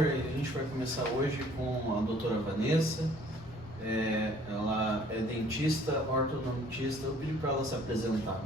Power, e a gente vai começar hoje com a doutora Vanessa. Ela é dentista, ortodontista. Eu pedi para ela se apresentar.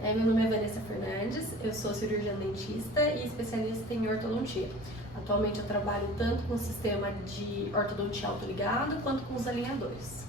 Meu nome é Vanessa Fernandes, eu sou cirurgiã dentista e especialista em ortodontia. Atualmente eu trabalho tanto com o sistema de ortodontia autoligado quanto com os alinhadores.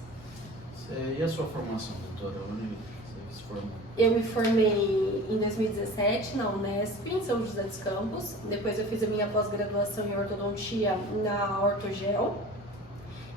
E a sua formação, doutora? Onde você se formou? Eu me formei em 2017 na Unesp, em São José dos Campos. Depois eu fiz a minha pós-graduação em ortodontia na Ortogel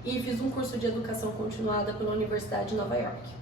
e fiz um curso de educação continuada pela Universidade de Nova York.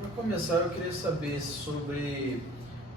Para começar, eu queria saber sobre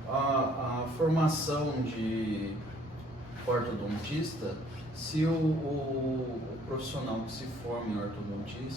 a formação de ortodontista, se o profissional que se forma em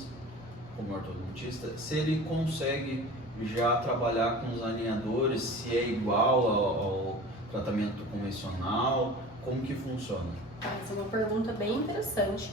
como ortodontista, se ele consegue já trabalhar com os alinhadores, se é igual ao tratamento convencional, como que funciona? Essa é uma pergunta bem interessante,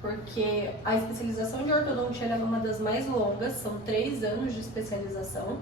porque a especialização de ortodontia é uma das mais longas, são 3 anos de especialização,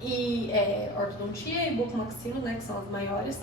e ortodontia e bucomaxilo, né, que são as maiores.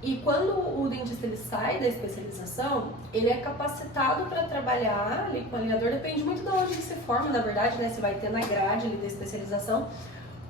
E quando o dentista ele sai da especialização, ele é capacitado para trabalhar ali com o alinhador, depende muito de onde você forma, na verdade, né, você vai ter na grade ali da especialização,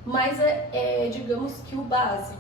mas digamos que o básico.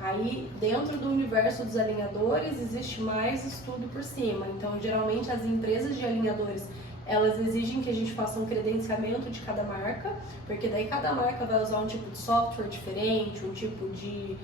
Aí, dentro do universo dos alinhadores, existe mais estudo por cima. Então, geralmente, as empresas de alinhadores, elas exigem que a gente faça um credenciamento de cada marca, porque daí cada marca vai usar um tipo de software diferente, um tipo de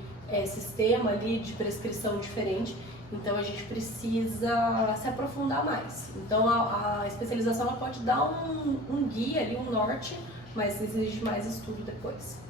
sistema ali de prescrição diferente. Então, a gente precisa se aprofundar mais. Então, a especialização ela pode dar um guia ali, um norte, mas exige mais estudo depois.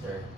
Certo.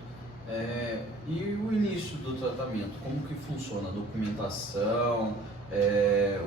E o início do tratamento, como que funciona? A documentação,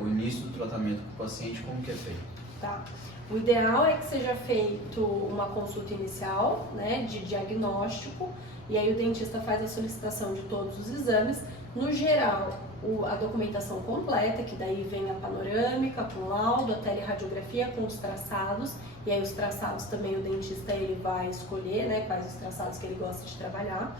o início do tratamento com o paciente, como que é feito? Tá. O ideal é que seja feito uma consulta inicial, né, de diagnóstico, e aí o dentista faz a solicitação de todos os exames. No geral, a documentação completa, que daí vem a panorâmica, com laudo, a teleradiografia com os traçados, e aí os traçados também o dentista ele vai escolher, né, quais os traçados que ele gosta de trabalhar.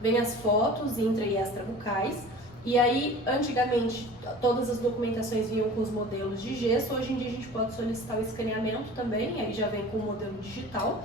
Vem as fotos intra e extrabucais, e aí antigamente todas as documentações vinham com os modelos de gesso, hoje em dia a gente pode solicitar o escaneamento também, aí já vem com o modelo digital.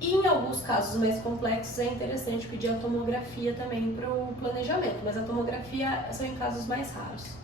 E em alguns casos mais complexos é interessante pedir a tomografia também para o planejamento, mas a tomografia são em casos mais raros.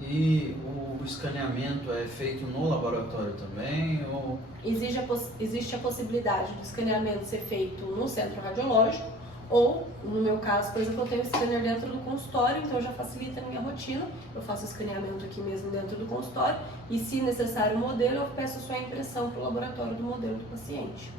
E o escaneamento é feito no laboratório também? Ou... Existe a possibilidade do escaneamento ser feito no centro radiológico, ou, no meu caso, por exemplo, eu tenho o scanner dentro do consultório, então já facilita a minha rotina. Eu faço o escaneamento aqui mesmo dentro do consultório e, se necessário o modelo, eu peço só a impressão para o laboratório do modelo do paciente.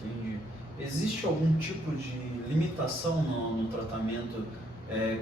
Entendi. Existe algum tipo de limitação no tratamento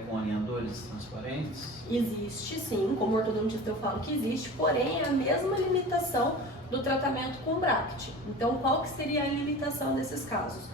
com alinhadores transparentes? Existe, sim. Como ortodontista eu falo que existe, porém é a mesma limitação do tratamento com bracket. Então, qual que seria a limitação desses casos?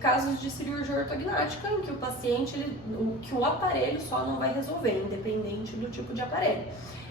Casos de cirurgia ortognática, em que o paciente, que o aparelho só não vai resolver, independente do tipo de aparelho.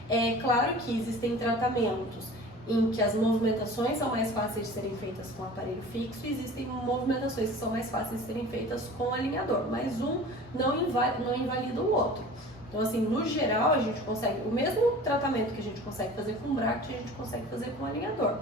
É claro que existem tratamentos em que as movimentações são mais fáceis de serem feitas com aparelho fixo e existem movimentações que são mais fáceis de serem feitas com alinhador, mas um não invalida o outro. Então, assim, no geral, a gente consegue, o mesmo tratamento que a gente consegue fazer com bracket, a gente consegue fazer com alinhador.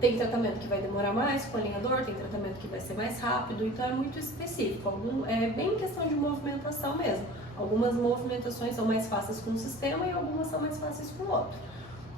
Tem tratamento que vai demorar mais com alinhador, tem tratamento que vai ser mais rápido, então é muito específico, é bem questão de movimentação mesmo. Algumas movimentações são mais fáceis com um sistema e algumas são mais fáceis com o outro.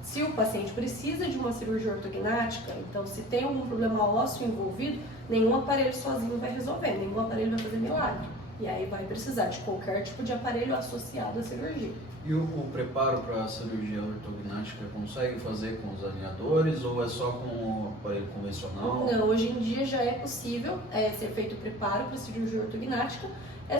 Se o paciente precisa de uma cirurgia ortognática, então se tem algum problema ósseo envolvido, nenhum aparelho sozinho vai resolver, nenhum aparelho vai fazer milagre. E aí vai precisar de qualquer tipo de aparelho associado à cirurgia. E o preparo para a cirurgia ortognática consegue fazer com os alinhadores ou é só com o aparelho convencional? Não, hoje em dia já é possível ser feito o preparo para a cirurgia ortognática. É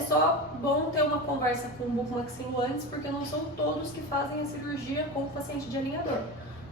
só bom ter uma conversa com o bucomaxilo antes, porque não são todos que fazem a cirurgia com o paciente de alinhador.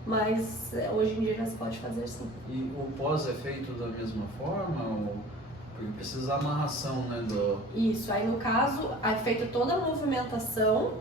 Mas hoje em dia já se pode fazer sim. E o pós é feito da mesma forma? Porque precisa da amarração, né? Isso, aí no caso é feita toda a movimentação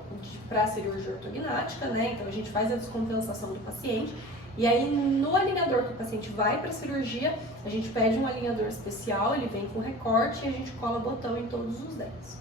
para a cirurgia ortognática, né? Então a gente faz a descompensação do paciente. E aí no alinhador que o paciente vai para a cirurgia, a gente pede um alinhador especial, ele vem com recorte e a gente cola botão em todos os dentes.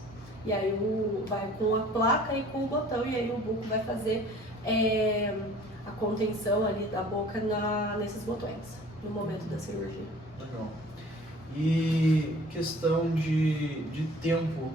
E aí vai com a placa e com o botão, e aí o buco vai fazer a contenção ali da boca nesses botões, no momento da cirurgia. Legal. E questão de tempo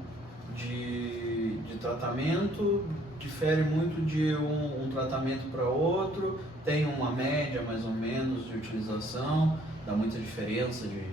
de tratamento, difere muito de um tratamento para outro, tem uma média mais ou menos de utilização, dá muita diferença de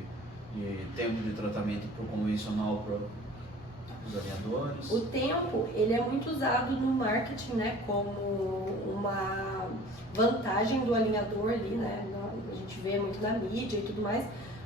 tempo de tratamento para o convencional para os alinhadores? O tempo, ele é muito usado no marketing, né, como uma vantagem do alinhador ali, né, a gente vê muito na mídia e tudo mais,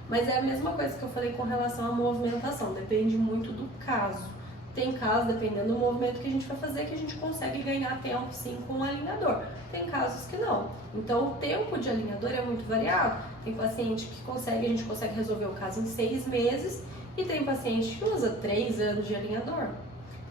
mas é a mesma coisa que eu falei com relação à movimentação, depende muito do caso. Tem casos, dependendo do movimento que a gente vai fazer, que a gente consegue ganhar tempo sim com o alinhador. Tem casos que não. Então o tempo de alinhador é muito variado. Tem paciente que a gente consegue resolver o caso em 6 meses e tem paciente que usa 3 anos de alinhador.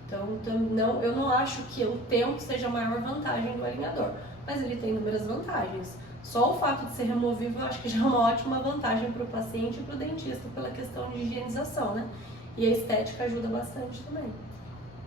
Então eu não acho que o tempo seja a maior vantagem do alinhador, mas ele tem inúmeras vantagens. Só o fato de ser removível eu acho que já é uma ótima vantagem para o paciente e para o dentista pela questão de higienização, né? E a estética ajuda bastante também.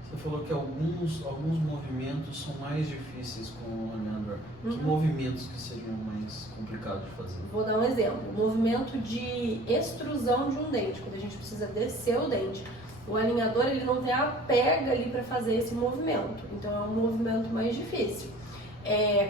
Você falou que alguns movimentos são mais difíceis com o alinhador. Uhum. Que movimentos que seriam mais complicados de fazer? Vou dar um exemplo. O movimento de extrusão de um dente, quando a gente precisa descer o dente. O alinhador ele não tem a pega ali para fazer esse movimento, então é um movimento mais difícil.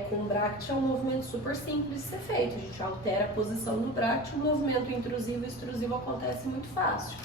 Com o bracket é um movimento super simples de ser feito. A gente altera a posição do bracket, o movimento intrusivo e extrusivo acontece muito fácil.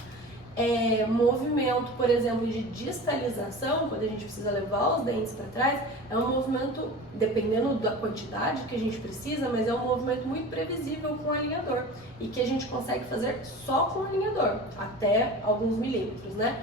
Movimento, por exemplo, de distalização, quando a gente precisa levar os dentes para trás, é um movimento, dependendo da quantidade que a gente precisa, mas é um movimento muito previsível com o alinhador e que a gente consegue fazer só com o alinhador, até alguns milímetros, né?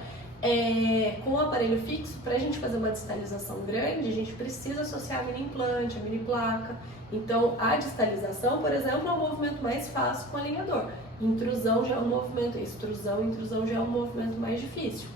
Com o aparelho fixo, para a gente fazer uma distalização grande, a gente precisa associar a mini implante, a mini placa. Então, a distalização, por exemplo, é um movimento mais fácil com o alinhador. Intrusão já é um movimento, intrusão já é um movimento mais difícil.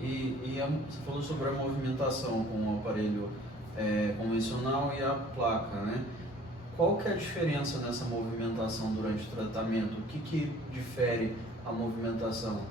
Você falou sobre a movimentação com o aparelho convencional e a placa, né? Qual que é a diferença nessa movimentação durante o tratamento? O que difere a movimentação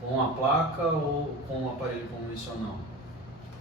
com a placa ou com o aparelho convencional?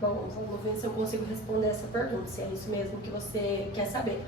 Bom, vamos ver se eu consigo responder essa pergunta, se é isso mesmo que você quer saber.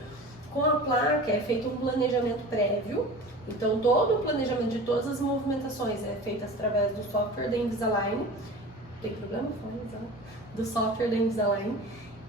Com a placa é feito um planejamento prévio, então todo o planejamento de todas as movimentações é feito através do software da Invisalign. Tem problema? Do software da Invisalign.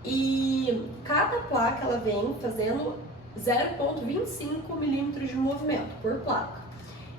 E cada placa ela vem fazendo 0,25 milímetros de movimento por placa.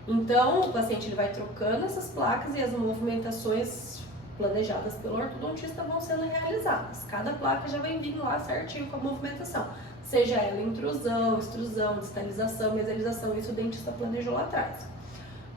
Então o paciente ele vai trocando essas placas e as movimentações planejadas pelo ortodontista vão sendo realizadas. Cada placa já vem vindo lá certinho com a movimentação. Seja ela intrusão, extrusão, distalização, mesalização, isso o dentista planejou lá atrás.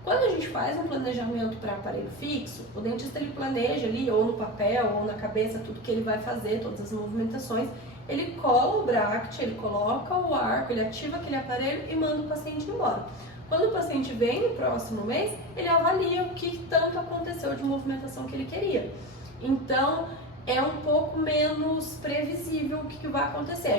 Quando a gente faz um planejamento para aparelho fixo, o dentista ele planeja ali, ou no papel, ou na cabeça, tudo que ele vai fazer, todas as movimentações, ele cola o bracket, ele coloca o arco, ele ativa aquele aparelho e manda o paciente embora. Quando o paciente vem no próximo mês, ele avalia o que tanto aconteceu de movimentação que ele queria. Então, é um pouco menos previsível o que vai acontecer. A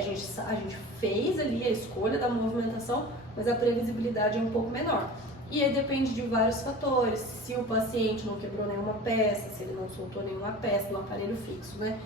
gente fez ali a escolha da movimentação, mas a previsibilidade é um pouco menor. E aí depende de vários fatores, se o paciente não quebrou nenhuma peça, se ele não soltou nenhuma peça do aparelho fixo, né?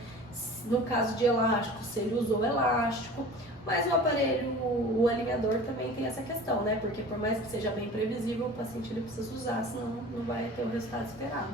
No caso de elástico, se ele usou elástico. Mas o aparelho, o alinhador também tem essa questão, né? Porque por mais que seja bem previsível, o paciente ele precisa usar, senão não vai ter o resultado esperado.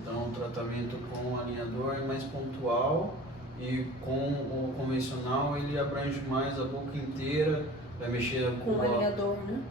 Então, o tratamento com o alinhador é mais pontual e com o convencional ele abrange mais a boca inteira, vai mexer com o alinhador, né?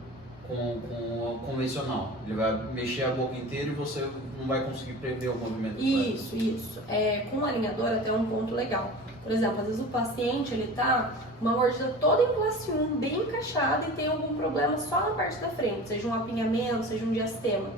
Com o convencional. Ele vai mexer a boca inteira e você não vai conseguir prever o movimento. Isso. Com o alinhador até um ponto legal. Por exemplo, às vezes o paciente ele tá com uma mordida toda em classe 1, bem encaixada e tem algum problema só na parte da frente, seja um apinhamento, seja um diastema.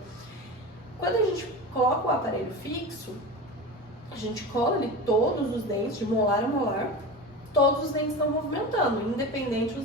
Quando a gente coloca o aparelho fixo, a gente cola ali todos os dentes, de molar a molar, todos os dentes estão movimentando, independente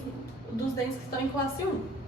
dos dentes que estão em classe 1.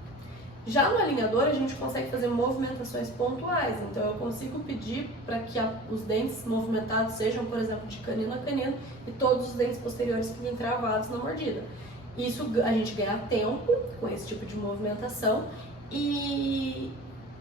Já no alinhador, a gente consegue fazer movimentações pontuais, então eu consigo pedir para que os dentes movimentados sejam, por exemplo, de canino a canino e todos os dentes posteriores fiquem travados na mordida. Isso a gente ganha tempo com esse tipo de movimentação e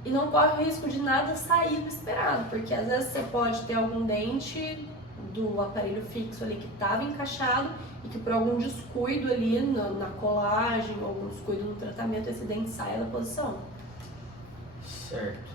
e não corre o risco de nada sair do esperado, porque às vezes você pode ter algum dente do aparelho fixo ali que estava encaixado e que por algum descuido ali na colagem, ou algum descuido no tratamento, esse dente saia da posição. Certo.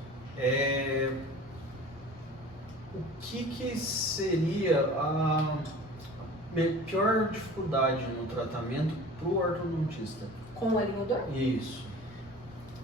O que seria a pior dificuldade no tratamento para o ortodontista? Com o alinhador? Isso.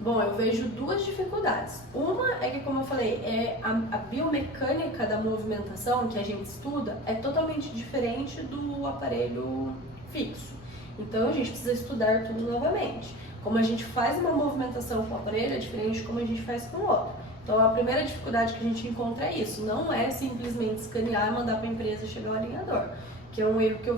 Bom, eu vejo duas dificuldades. Uma é que, como eu falei, a biomecânica da movimentação que a gente estuda é totalmente diferente do aparelho fixo. Então a gente precisa estudar tudo novamente. Como a gente faz uma movimentação com o aparelho é diferente de como a gente faz com o outro. Então a primeira dificuldade que a gente encontra é isso. Não é simplesmente escanear e mandar para a empresa chegar o alinhador, que é um erro que eu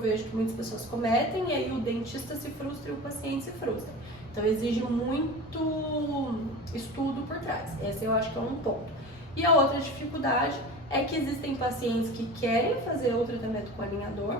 vejo que muitas pessoas cometem, e aí o dentista se frustra e o paciente se frustra. Então exige muito estudo por trás. Esse eu acho que é um ponto. E a outra dificuldade é que existem pacientes que querem fazer o tratamento com alinhador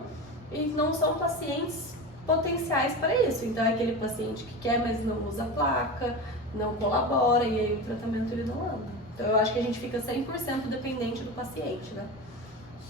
e não são pacientes potenciais para isso. Então é aquele paciente que quer, mas não usa placa, não colabora, e aí o tratamento ele não anda. Então eu acho que a gente fica 100% dependente do paciente, né?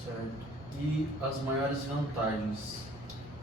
Certo. E as maiores vantagens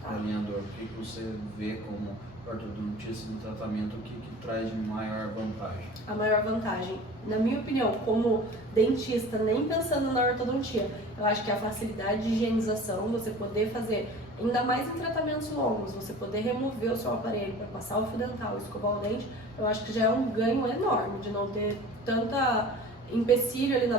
do alinhador? O que você vê como ortodontista no tratamento, o que traz de maior vantagem? A maior vantagem, na minha opinião, como dentista, nem pensando na ortodontia, eu acho que é a facilidade de higienização, você poder fazer, ainda mais em tratamentos longos, você poder remover o seu aparelho para passar o fio dental e escovar o dente, eu acho que já é um ganho enorme de não ter tanta empecilho ali na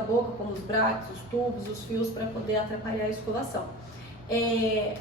boca, como os brackets, os tubos, os fios, para poder atrapalhar a escovação.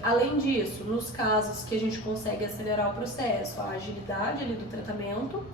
Além disso, nos casos que a gente consegue acelerar o processo, a agilidade ali do tratamento,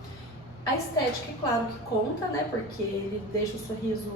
a estética, é claro que conta, né, porque ele deixa o sorriso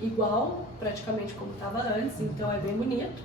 igual, praticamente como estava antes, então é bem bonito.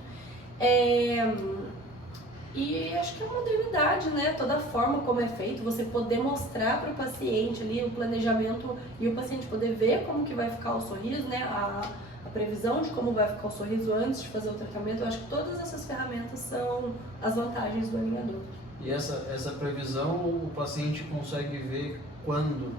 E acho que é a modernidade, né? Toda a forma como é feito, você poder mostrar para o paciente ali o planejamento e o paciente poder ver como que vai ficar o sorriso, né? A previsão de como vai ficar o sorriso antes de fazer o tratamento, eu acho que todas essas ferramentas são as vantagens do alinhador. E essa previsão o paciente consegue ver quando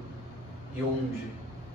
e onde?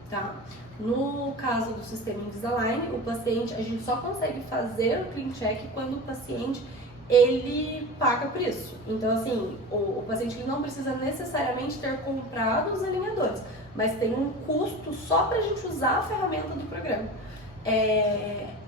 Tá. No caso do sistema Invisalign, o paciente, a gente só consegue fazer o clean check quando o paciente ele paga por isso. Então, assim, o paciente ele não precisa necessariamente ter comprado os alinhadores, mas tem um custo só para a gente usar a ferramenta do programa.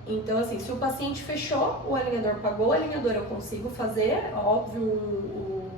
Então, assim, se o paciente fechou o alinhador, pagou o alinhador, eu consigo fazer, óbvio, o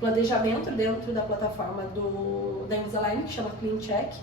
planejamento dentro da plataforma da Invisalign, que chama Clean Check.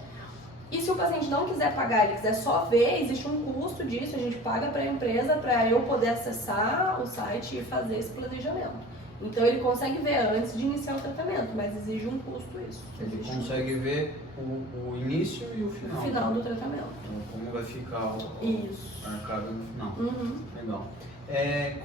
E se o paciente não quiser pagar, ele quiser só ver, existe um custo disso, a gente paga para a empresa para eu poder acessar o site e fazer esse planejamento. Então ele consegue ver antes de iniciar o tratamento, mas exige um custo isso. Ele consegue ver o início e o final. O final do tratamento. Então, como vai ficar isso. Marcado no final. Uhum. Legal.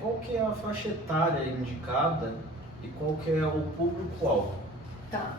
Qual que é a faixa etária indicada e qual que é o público-alvo? Tá.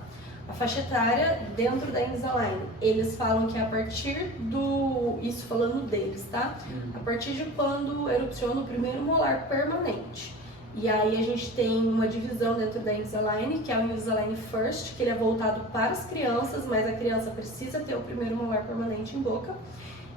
A faixa etária dentro da Invisalign, eles falam que a partir do... Isso falando deles, tá? A partir de quando erupciona o primeiro molar permanente. E aí a gente tem uma divisão dentro da Invisalign, que é o Invisalign First, que ele é voltado para as crianças, mas a criança precisa ter o primeiro molar permanente em boca.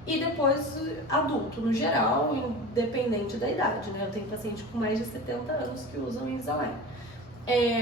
E depois adulto, no geral, independente da idade, né? Eu tenho paciente com mais de 70 anos que usam Invisalign.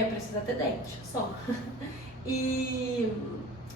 Precisa ter dente, só.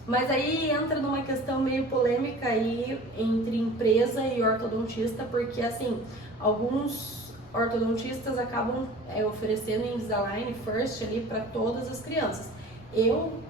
Mas aí entra numa questão meio polêmica aí entre empresa e ortodontista, porque assim, alguns ortodontistas acabam oferecendo Invisalign First ali para todas as crianças. Eu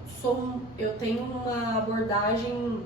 tenho uma abordagem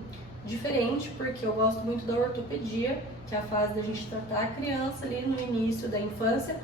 diferente, porque eu gosto muito da ortopedia, que é a fase da gente tratar a criança ali no início da infância,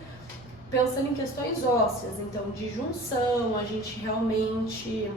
pensando em questões ósseas, então de junção, a gente realmente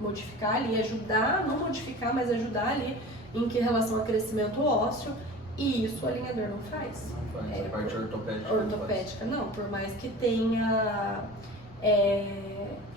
modificar ali, ajudar, não modificar, mas ajudar ali em relação ao crescimento ósseo, e isso o alinhador não faz. Não faz, a parte ortopédica. Ortopédica não, por mais que tenha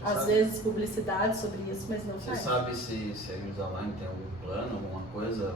às vezes publicidade sobre isso, mas não faz. Você sabe se a Invisalign tem algum plano, alguma coisa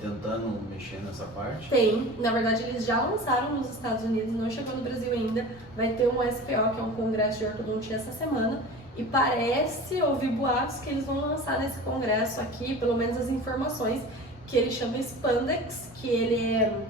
tentando mexer nessa parte? Tem, na verdade eles já lançaram nos Estados Unidos, não chegou no Brasil ainda. Vai ter um SPO, que é um congresso de ortodontia essa semana, E parece, ouvir boatos que eles vão lançar nesse congresso aqui, pelo menos as informações, que ele chama Spandex, que ele é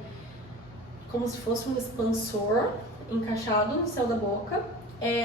como se fosse um expansor encaixado no céu da boca,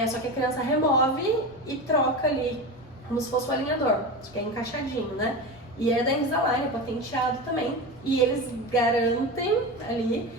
só que a criança remove e troca ali, como se fosse um alinhador, que é encaixadinho, né? E é da Invisalign, é patenteado também, e eles garantem ali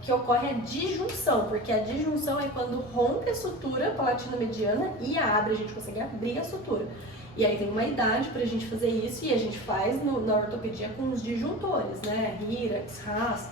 que ocorre a disjunção, porque a disjunção é quando rompe a sutura palatina mediana e abre, a gente consegue abrir a sutura. E aí tem uma idade pra gente fazer isso e a gente faz na ortopedia com os disjuntores, né? Hyrax, Haas.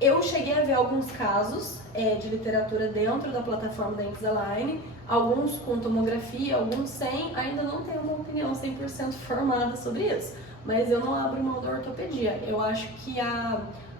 Eu cheguei a ver alguns casos de literatura dentro da plataforma da Invisalign, alguns com tomografia, alguns sem, ainda não tenho uma opinião 100% formada sobre isso, mas eu não abro mão da ortopedia. Eu acho que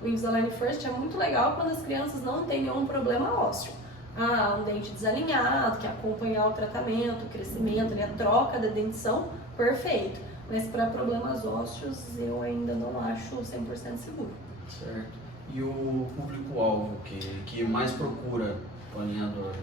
o Invisalign First é muito legal quando as crianças não têm nenhum problema ósseo. Um dente desalinhado, que acompanhar o tratamento, o crescimento, a troca da dentição, perfeito. Mas para problemas ósseos eu ainda não acho 100% seguro. Certo. E o público-alvo que mais procura o alinhador?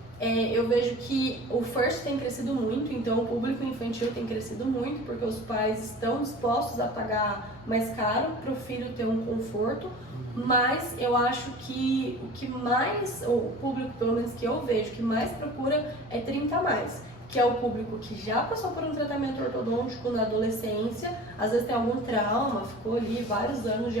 Eu vejo que o First tem crescido muito, então o público infantil tem crescido muito, porque os pais estão dispostos a pagar mais caro para o filho ter um conforto, mas eu acho que o que mais, o público, pelo menos que eu vejo, que mais procura é 30+, que é o público que já passou por um tratamento ortodôntico na adolescência, às vezes tem algum trauma, ficou ali vários anos de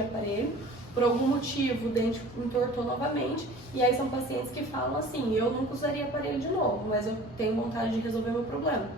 aparelho, por algum motivo o dente entortou novamente, e aí são pacientes que falam assim, eu nunca usaria aparelho de novo, mas eu tenho vontade de resolver meu problema.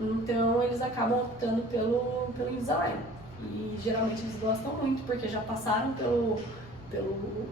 Então eles acabam optando pelo Invisalign. E geralmente eles gostam muito, porque já passaram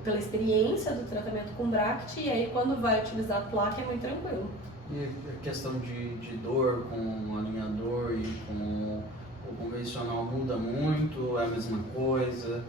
pela experiência do tratamento com Bract, e aí quando vai utilizar a placa é muito tranquilo. E a questão de dor com o alinhador e com o convencional muda muito? É a mesma coisa?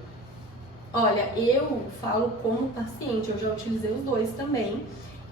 Olha, eu falo como paciente, eu já utilizei os dois também,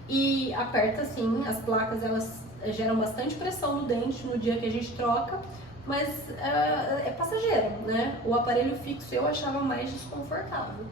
e aperta sim, as placas elas geram bastante pressão no dente no dia que a gente troca, mas é passageiro, né? O aparelho fixo eu achava mais desconfortável.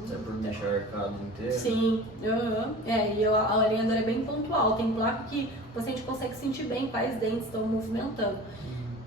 Você por deixar arcado inteiro? Sim, e a alinhadora é bem pontual, tem placa que o paciente consegue sentir bem quais dentes estão movimentando,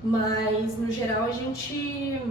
mas no geral a gente...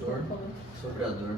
Dor? Sobre a dor.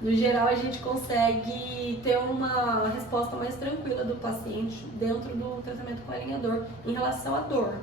No geral, a gente consegue ter uma resposta mais tranquila do paciente dentro do tratamento com alinhador em relação à dor.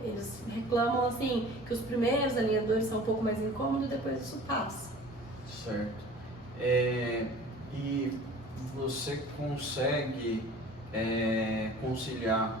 Eles reclamam assim que os primeiros alinhadores são um pouco mais incômodos e depois isso passa. Certo. E você consegue conciliar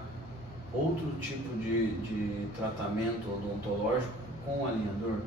outro tipo de tratamento odontológico com o alinhador?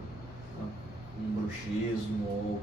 Um bruxismo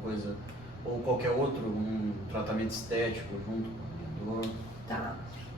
ou qualquer outro, um tratamento estético junto com o alinhador? Tá.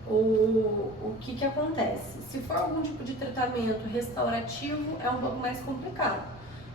O que acontece? Se for algum tipo de tratamento restaurativo, é um pouco mais complicado.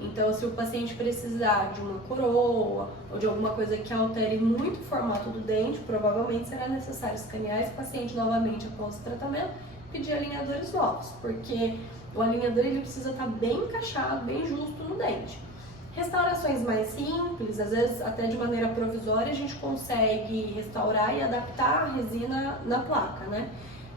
Então, se o paciente precisar de uma coroa ou de alguma coisa que altere muito o formato do dente, provavelmente será necessário escanear esse paciente novamente após o tratamento e pedir alinhadores novos, porque o alinhador ele precisa estar bem encaixado, bem justo no dente. Restaurações mais simples, às vezes até de maneira provisória, a gente consegue restaurar e adaptar a resina na placa, né?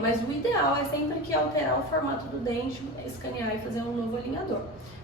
Mas o ideal é sempre que alterar o formato do dente, escanear e fazer um novo alinhador.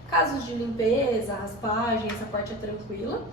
Casos de limpeza, raspagem, essa parte é tranquila.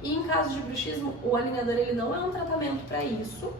E em casos de bruxismo, o alinhador ele não é um tratamento para isso,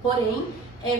porém,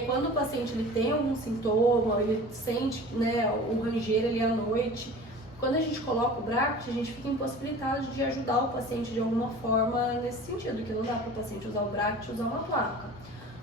quando o paciente ele tem algum sintoma, ele sente, né, o ranger ali à noite, quando a gente coloca o Bract, a gente fica impossibilitado de ajudar o paciente de alguma forma nesse sentido, que não dá para o paciente usar o Bract e usar uma placa.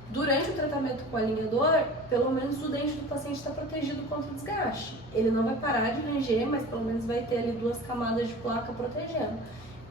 Durante o tratamento com o alinhador, pelo menos o dente do paciente está protegido contra o desgaste. Ele não vai parar de ranger, mas pelo menos vai ter ali 2 camadas de placa protegendo.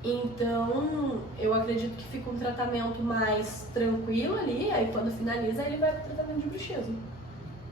Então, eu acredito que fica um tratamento mais tranquilo ali, aí quando finaliza, ele vai para o tratamento de bruxismo.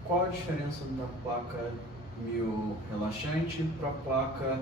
Qual a diferença da placa mio-relaxante para a placa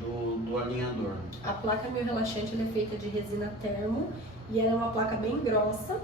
do alinhador? A placa mio-relaxante é feita de resina termo e ela é uma placa bem grossa.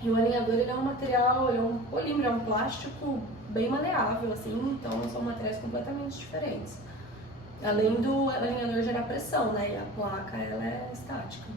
E o alinhador ele é um material, ele é um polímero, é um plástico bem maleável, assim, então são materiais completamente diferentes. Além do alinhador gerar pressão, né? E a placa ela é estática.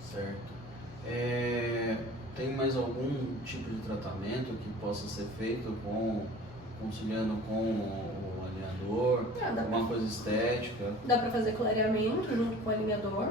Certo. Tem mais algum tipo de tratamento que possa ser feito conciliando com o alinhador? Alguma coisa estética? Dá para fazer clareamento junto com o alinhador.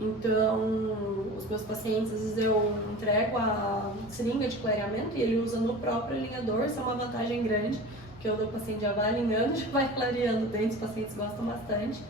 Então, os meus pacientes, às vezes eu entrego a seringa de clareamento e ele usa no próprio alinhador. Isso é uma vantagem grande, porque o paciente já vai alinhando, já vai clareando o dente, os pacientes gostam bastante.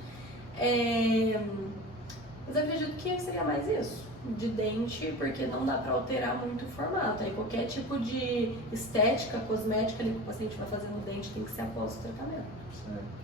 Mas eu acredito que seria mais isso, de dente, porque não dá para alterar muito o formato. Aí qualquer tipo de estética, cosmética ali que o paciente vai fazer no dente tem que ser após o tratamento. Certo.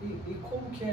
E como que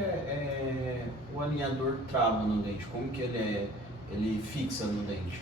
o alinhador trava no dente? Como que ele fixa no dente?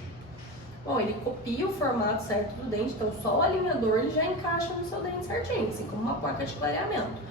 Bom, ele copia o formato certo do dente, então só o alinhador ele já encaixa no seu dente certinho, assim como uma placa de clareamento.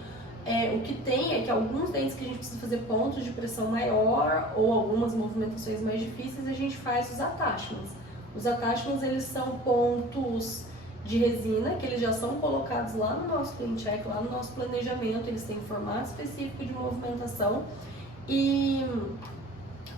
O que tem é que alguns dentes que a gente precisa fazer pontos de pressão maior ou algumas movimentações mais difíceis, a gente faz os attachments. Os attachments, eles são pontos de resina, que eles já são colocados lá no nosso clean check, lá no nosso planejamento, eles têm formato específico de movimentação e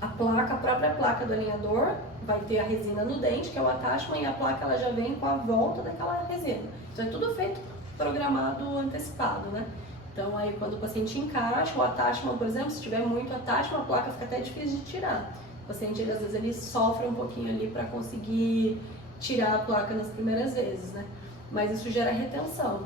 a própria placa do alinhador vai ter a resina no dente, que é o attachment, e a placa ela já vem com a volta daquela resina. Então é tudo feito programado antecipado, né? Então aí quando o paciente encaixa, o attachment, por exemplo, se tiver muito attachment, a placa fica até difícil de tirar. O paciente, às vezes, ele sofre um pouquinho ali para conseguir tirar a placa nas primeiras vezes, né? Mas isso gera retenção,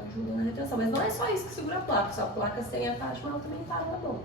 ajuda na retenção. Mas não é só isso que segura a placa, só a placa sem attachment ela também tá bom.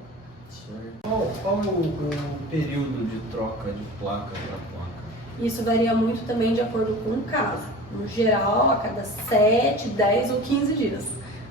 Certo. Qual é o período de troca de placa para placa? Isso varia muito também de acordo com o caso. No geral, a cada 7, 10 ou 15 dias.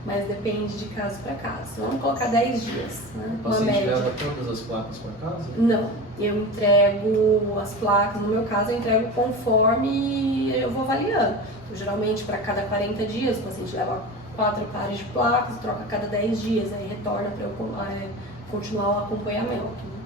Mas depende de caso para caso. Vamos colocar 10 dias, né? O paciente leva todas as placas para casa? Não, eu entrego as placas, no meu caso eu entrego conforme eu vou avaliando. Então, geralmente para cada 40 dias o paciente leva 4 pares de placas, troca a cada 10 dias, aí retorna para eu continuar o acompanhamento. Né?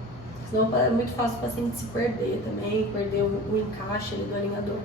Senão é muito fácil o paciente se perder também, perder o encaixe ali do alinhador.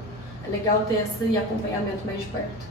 É legal ter esse acompanhamento mais de perto.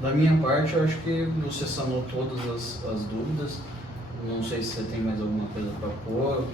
Da minha parte, eu acho que você sanou todas as dúvidas. Não sei se você tem mais alguma coisa para pôr.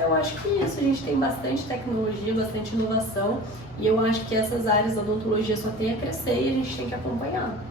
Eu acho que isso. A gente tem bastante tecnologia, bastante inovação. E eu acho que essas áreas da odontologia só tem a crescer e a gente tem que acompanhar.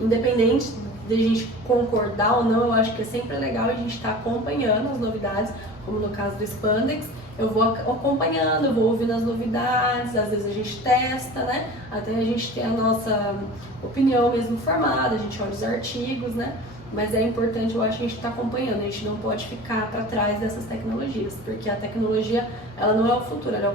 Independente de a gente concordar ou não, eu acho que é sempre legal a gente estar acompanhando as novidades, como no caso do Spandex. Eu vou acompanhando, eu vou ouvindo as novidades, às vezes a gente testa, né? Até a gente ter a nossa opinião mesmo formada, a gente olha os artigos, né? Mas é importante, eu acho, a gente estar acompanhando, a gente não pode ficar para trás dessas tecnologias, porque a tecnologia, ela não é o futuro, ela é o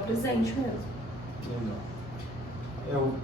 presente mesmo. Legal. Eu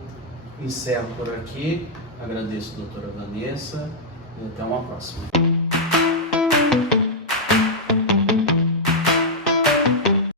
encerro por aqui, agradeço a doutora Vanessa e até uma próxima.